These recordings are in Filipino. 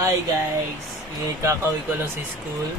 Hi guys! Ngayon kakauwi ko lang sa school.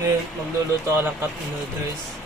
Ngayon magluluto ako ng cup noodles.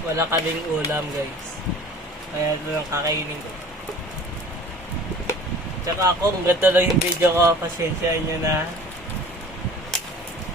Wala kaming ulam guys. Kaya ito lang kakainin ko. Tsaka kung ganito lang yung video ko, pasyensyahan nyo na.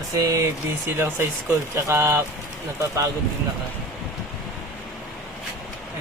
Kasi busy lang sa school. Tsaka napapagod din ako.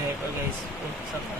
Ayan po guys. Saka.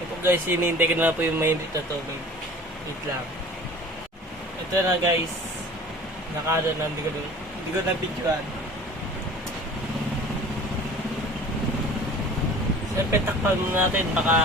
Ito guys, hinihintay ko na po yung mainit na tubig. Wait lang. Ito na guys. Nakada na, hindi ko na videoan. Siyempre takpan natin, baka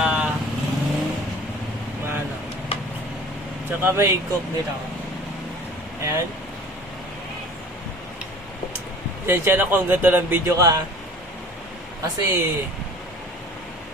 maano. Tsaka may cook din ako. Ayan. Sensya na kung ganito ng video ka. Kasi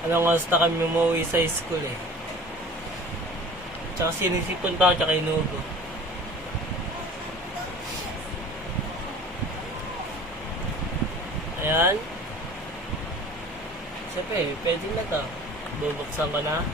anong oras na kami umuwi sa school eh. Tsaka sinisipon pa ako, tsaka inugo. Ayan. Siyempre, pwede na to. Bubuksan ko na.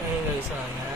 Ayun guys, sana.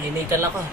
Nainitan ako.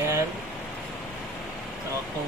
Ayan. Ako.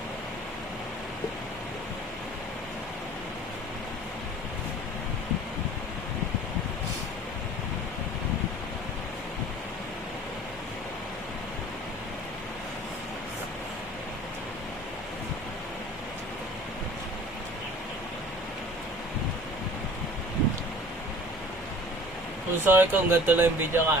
Kung sorry kung ganito lang yung video ka.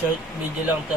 Short video lang to.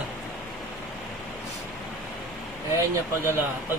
Ayan niya pag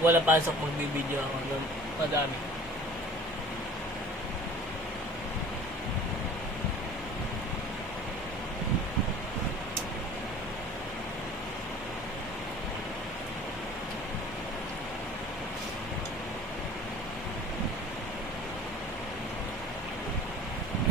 wala pasok magbibideo ako ng madami.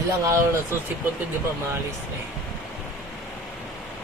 Ilang araw na susipon ko, di pa maalis eh.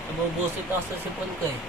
Nabubusit ako sa sipon ko eh.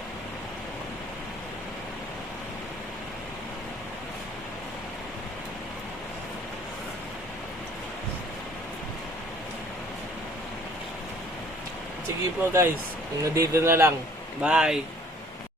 Sige po guys, hanggang dito na lang. Bye!